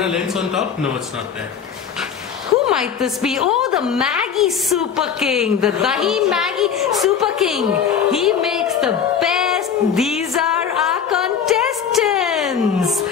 camera lens on top? No, it's not there. Who might this be? Oh, the Maggie Super King. The Dahi Maggie Super King. He makes the best. These are our contestants.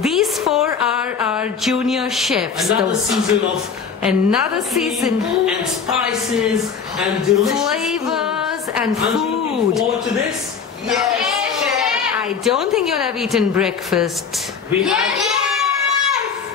These four are our junior chefs. Another season of Another cooking season. and spices and delicious Flavors and food. Aren't you looking food. forward to this? I don't think you'll have eaten breakfast. We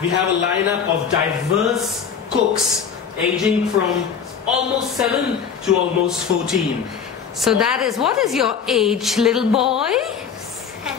have a lineup of diverse cooks aging from almost 7 to almost 14. So that is, what is your age, little boy? 7.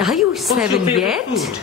Are you What's your 7 favorite yet? food?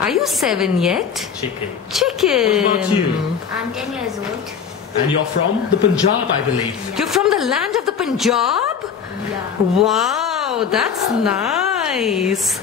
Are you 7 yet? Chicken. Chicken. What about you? I'm 10 years old. And you're from the Punjab, I believe. You're from the land of the Punjab? Yeah. Wow, that's nice.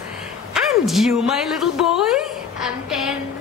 And you, my little boy? I'm 10.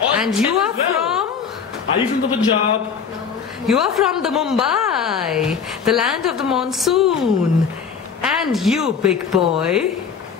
Oh, And 10 you are as well. from? Are you from the Punjab? No. You are from the Mumbai, the land of the monsoon. And you, big boy?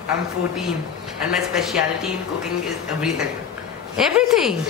I'm 14 and my specialty in cooking is everything. Everything?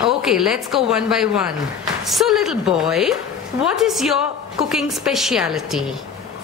Okay, let's go one by one. So, little boy, what is your cooking speciality?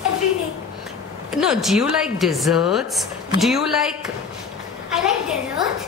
Everything. No, do you like desserts? Do you like... I like dessert.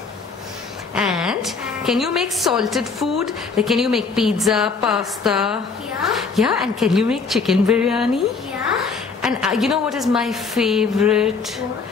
And can you make salted food? Like, can you make pizza, pasta? Yeah. Yeah, and can you make chicken biryani? Yeah. And you know what is my favorite? What?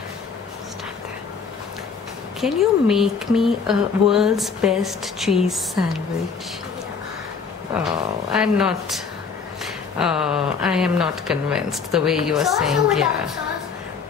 Stand there. Can you make me a world's best cheese sandwich? Oh, I am not convinced the way you are Sauce or saying. without Yeah. sauce?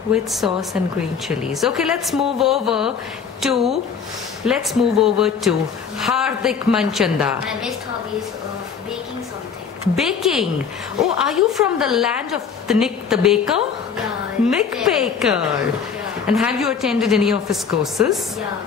With sauce and green chilies. Okay, let's move over to Hardik Manchanda. My best hobby is baking something. Baking. Oh, are you from the land of the Nick the Baker? Yeah. Nick yeah. Baker. Yeah. And have you attended any of his courses? Yeah.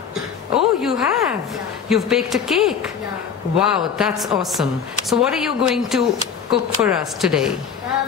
Oh, you have? Yeah. You've baked a cake? Yeah. Wow, that's awesome. So what are you going to cook for us today?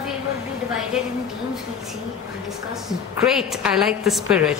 We will be divided in teams. We'll see and discuss. Great, I like the spirit.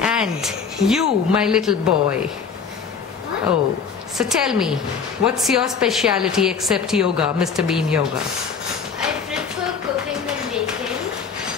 And you, my little boy. What? Oh, so tell me, what's your speciality except yoga, Mr. Bean Yoga? I prefer cooking and baking.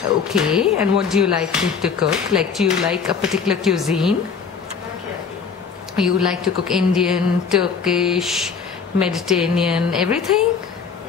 Okay, and what do you like to cook? Like, do you like a particular cuisine? Not really. You like to cook Indian, Turkish, Mediterranean, everything?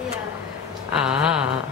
Yeah. Ah.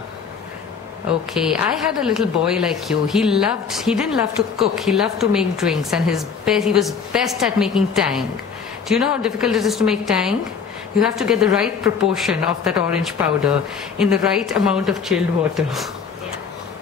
Okay, I had a little boy like you. He didn't love to cook, he loved to make drinks, and he was best at making tang. Do you know how difficult it is to make tang? You have to get the right proportion of that orange powder in the right amount of chilled water. Yeah.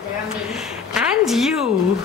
There are many. And you,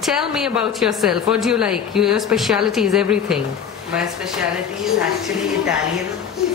tell me about yourself. What do you like? Your specialty is everything. My specialty is actually Italian,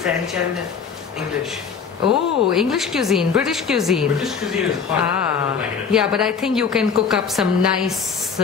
French and English. Oh, English cuisine, British cuisine. British cuisine is hot. Ah, I like it. yeah, but I think you can cook up some nice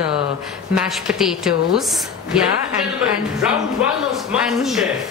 mashed potatoes. Yeah, Ladies and gentlemen, round one of MasterChef.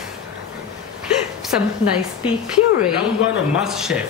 some nice beef puree. Round one of MasterChef.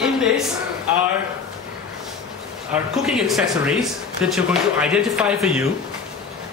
In this are cooking accessories that you're going to identify for you,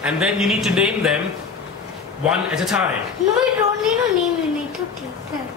and then you need to name them one at a time. No, you don't need a name. You need to take them.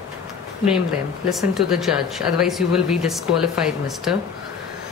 Name them. Listen to the judge. Otherwise, you will be disqualified, mister.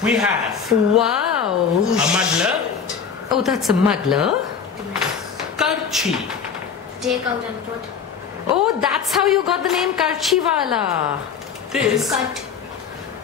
We have Wow. a muddler, Oh, that's a muddler. karchi, Take out and put. Oh, that's how you got the name Karchiwala. this Cut.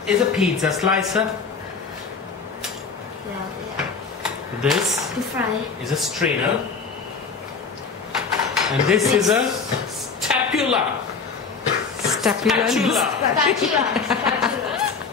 is a pizza slicer, Yeah. this To fry. is a strainer, and this is a spatula. Stapula. Spatula. Spatula.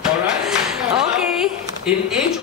Alright? Okay. In each.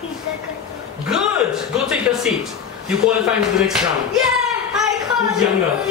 Pizza cutter. Good! Go take your seat. You qualify into the next round. Yeah, I got Who's younger?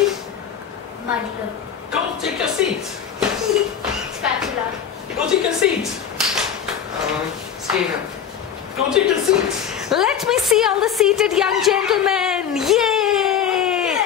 Muddler. Go take your seat. Spatula. Go take your seat. Strainer. Go take your seat. Let me see all the seated young gentlemen. Yay!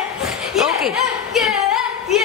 Okay. Yeah.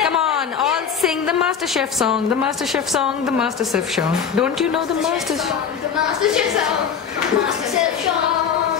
Come on, all sing the MasterChef song, the MasterChef song, the MasterChef song. Don't you know the MasterChef? The MasterChef song. Master Sean.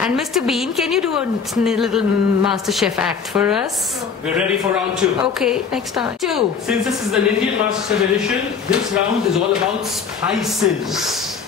And Mr. Bean, can you do a little MasterChef act for us? We're ready for round 2. Okay, next time. 2. Since this is an Indian MasterChef edition, this round is all about spices.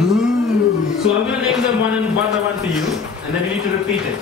Ooh. So I'm going to name them one by one for you, and then you need to repeat it.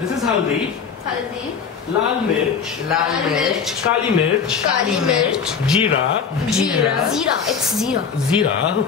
This is haldi, Haldi. lal mirch, Lal mirch. kali mirch, Kali mirch. jeera, Jeera. Zira. It's zira. zira,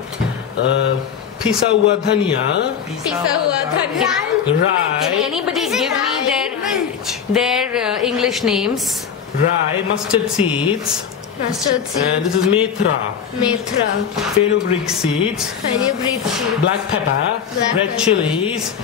pisa hua dhania, Pisa hua dhania. Can rai, anybody give me their English names? rai, mustard seeds, Mustard seed. and this is methra, Methra. fenugreek seeds, Fenugreek seed. black pepper, Black red pepper. chilies,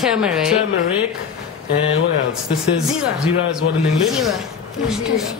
Turmeric. turmeric, and what else? This is Zira. zira is what in English? Zira.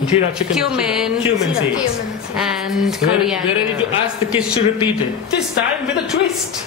Jeera chicken. Cumin. Cumin seeds. Cumin. And We're ready to coriander. ask the kids to repeat it. This time with a twist.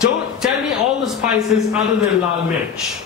Don't tell me all the spices other than lal mirch.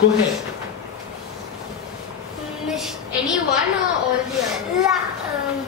Go ahead. Any one or all the other?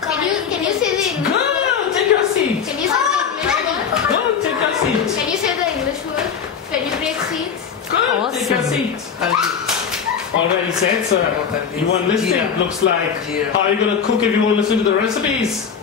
Can you say the English? Go, take your seat. Can you say the English word? Go, take your seat. Can you say the English word? Fenugreek seeds. Go, take your Awesome. seat. Haldi. Already said, sir. You weren't listening. Jeera. Looks like. Jeera. How are you going to cook if you won't listen to the recipes?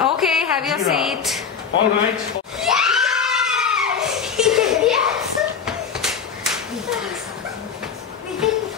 Okay, have your Jeera. seat. All right.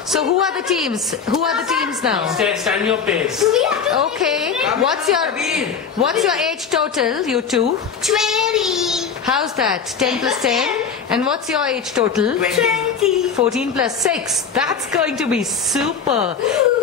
So who are the teams? Who are the teams now? Stand your pace. Okay. What's your age total, you two? 20. How's that? 10 plus 10? And what's your age total? 20. 14 plus 6. That's going to be super.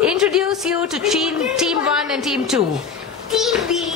Introduce you to team 1 and team 2. Team B.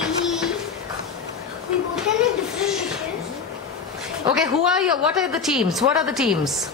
We both can make different dishes. Okay, what are the teams? What are the teams?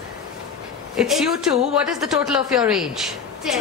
It's you two. What is the total of your age? 20.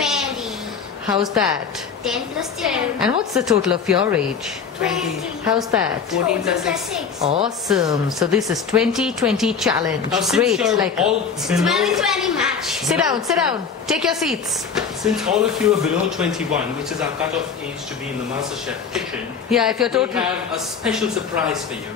How's that? 10 plus 10. And what's the total of your age? 20. How's that? 14 plus 6. 6. Awesome. So this is 2020 challenge. Now, since Great. you're Like all below, 20 match. sit down. Take your seats. since all of you are below 21, which is our cutoff age to be in the MasterChef kitchen, Yeah, if you're we total have a special surprise for you.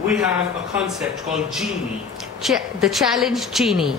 We have a concept called Genie. the challenge genie.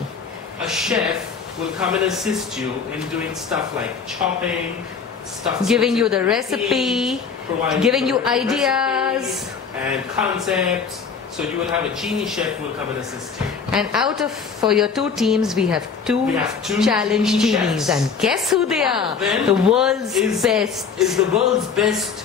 A chef will come and assist you in doing stuff like chopping, stuff Giving you suited the to recipe, eat, providing giving you the recipe ideas. and concepts. So you will have a genie chef who will come and assist you. And for your two teams, we have two We have two challenge genie genies. chefs. And guess who they One are? of them The world's is best. the world's best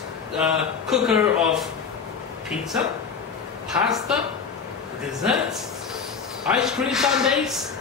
cooker of pizza, pasta, desserts, ice cream sundaes,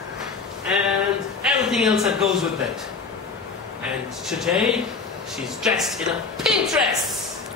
and everything else that goes with it. And today, she's dressed in a pink dress.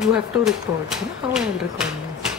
You have to record. You know how I'll record this?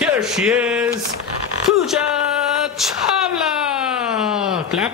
Here she is, Pooja Chawla. Clap.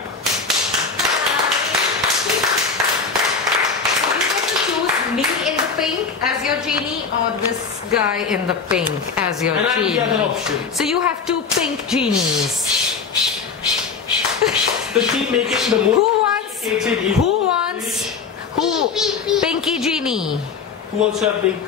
You get to choose me in the pink as your genie or this guy in the pink as your And I'm genie. the other option. So you have two pink genies. The team making the most complicated Pinky genie? Who also have pink?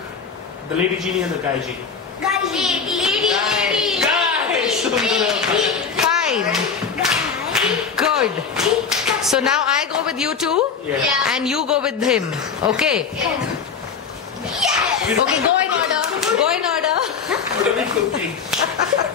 The lady genie and the guy genie. Lady. Guys! Fine. Good. So now I go with you two Yeah. and you go with him. Okay? Okay, go in order. Go in order. What are we cooking?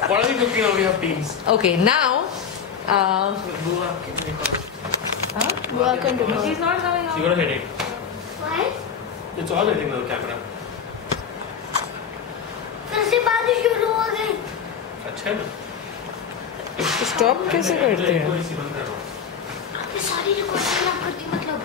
What are we cooking now? We have beans. Okay, now. Bua, can we call it? Welcome to She's not having You got a headache. What? It's all hitting the camera. फिर से बारिश शुरू हो गई. अच्छा है ना? Stop कैसे करते हैं? कोई सी बंद कर रहा हूँ। आपने सारी रिकॉर्डिंग आप करती मतलब.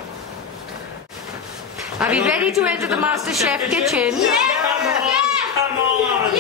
Are we ready to enter the Master Chef kitchen? Come on!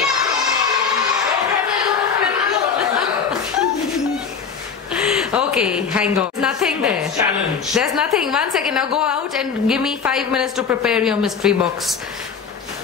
Okay, hang on. There's nothing there. Challenge. There's nothing. 1 second. Now go out and give me 5 minutes to prepare your mystery box.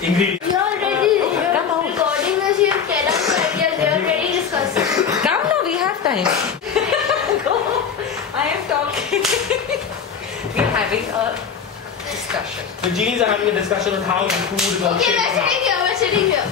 Ingredient. You already recording this. You tell us ideas. They are already discussing. Come now, we have time. Go. I am talking. We're having a discussion. The genies are having a discussion on how the food is all Okay, shaped we're up. sitting here. We're sitting here.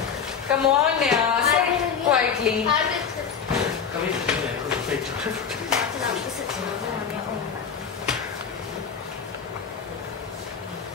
Come on, yeah. Sit quietly. Have it. Come here, wait.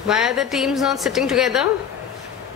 Why are the teams not sitting together?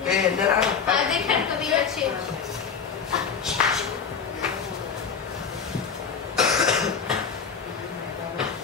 Hey, there are. Hardik and Kabir are safe.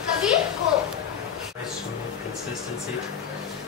Kabir, go. Nice smooth consistency.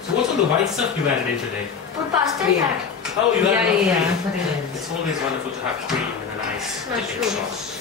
So what's all the white stuff you added in today? Put pasta in that. Oh, you added cream. yeah. It's always wonderful to have cream in a nice dipping sauce.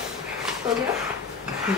Okay.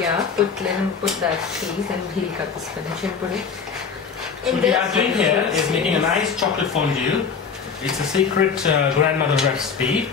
Yeah, let him put that cheese and he'll cut the spinach and put it. So what we are doing here is making a nice chocolate fondue. It's a secret grandmother recipe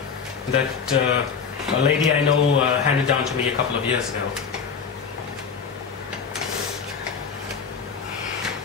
that a lady I know handed down to me a couple of years ago.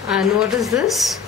And what is this?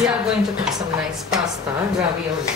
We are going to put some nice pasta, ravioli.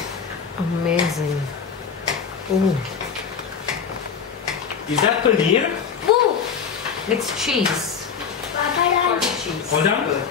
Amazing. Ooh. Is that paneer? Boo. It's cheese. Pata Cheese. All done?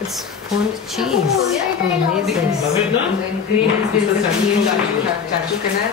It's fondue cheese. Amazing. Love it, no? The ingredients is the cream chachu can I?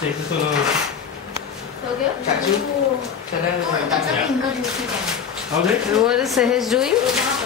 Take this one out. हो गया? चाचू चलो अच्छा finger juicy है. All right? And what is Sahej doing?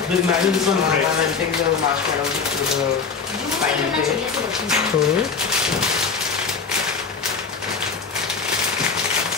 Then imagine this one I'm bread. melting the marshmallows to the final plate. Cool.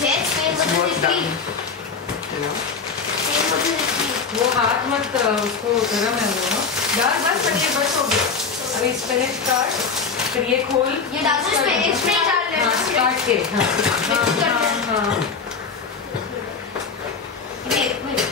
Yes, same It's work with done. the You know? same with the वो हाथ मत उसको गरम है वो डाल बस पनीर बस हो गया अभी स्पिनच काट फिर ये खोल ये डाल दो इसमें डाल लेना. हाँ काट के हाँ Wait, wait.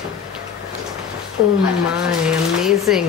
Oh my, amazing.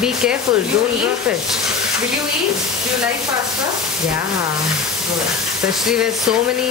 Be careful, don't drop it. will you eat do you like pasta Yeah. Especially where so many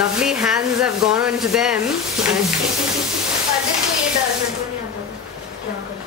lovely hands have gone into them. Hardik को ये डालना तो नहीं आता था. क्या करूं?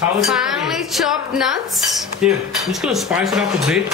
How is it Finely paneer? chopped nuts. Here, I'm just going to spice it up a bit.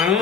I know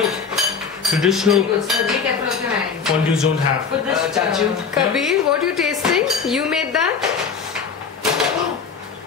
traditional good so be careful of your hand fondues don't have. put this Chachu. Kabir, what are you tasting? You made that?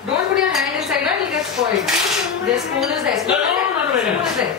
don't put your hand inside that it'll get spoiled the spoon is there No, no, spoon is there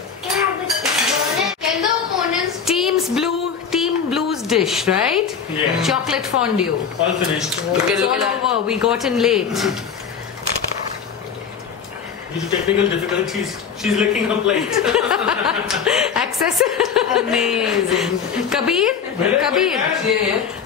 Can the opponents Team Blue's dish, right? Yeah. Chocolate fondue. All finished. It's all over. We got in late. Due to technical difficulties, she's licking her plate. Access? Amazing. Kabir,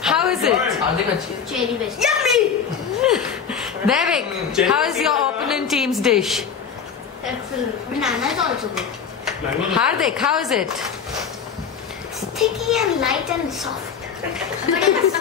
how is it? आगे अच्छी है. cherry best. Devik, how is your opponent team's dish? Excellent. Banana is also good. Mango. Hardik, how is it? Sticky and light and soft. But it's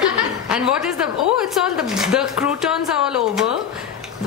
And what is the? Oh, it's all the croutons are all over.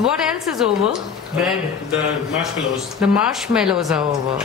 What else is over? Bread. The marshmallows. The marshmallows are over.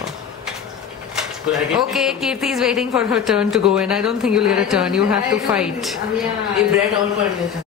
But I guess Okay, Kirti is waiting for her turn to go in. I don't think you'll get a turn. You have to fight. ये bread all कर लेते हैं.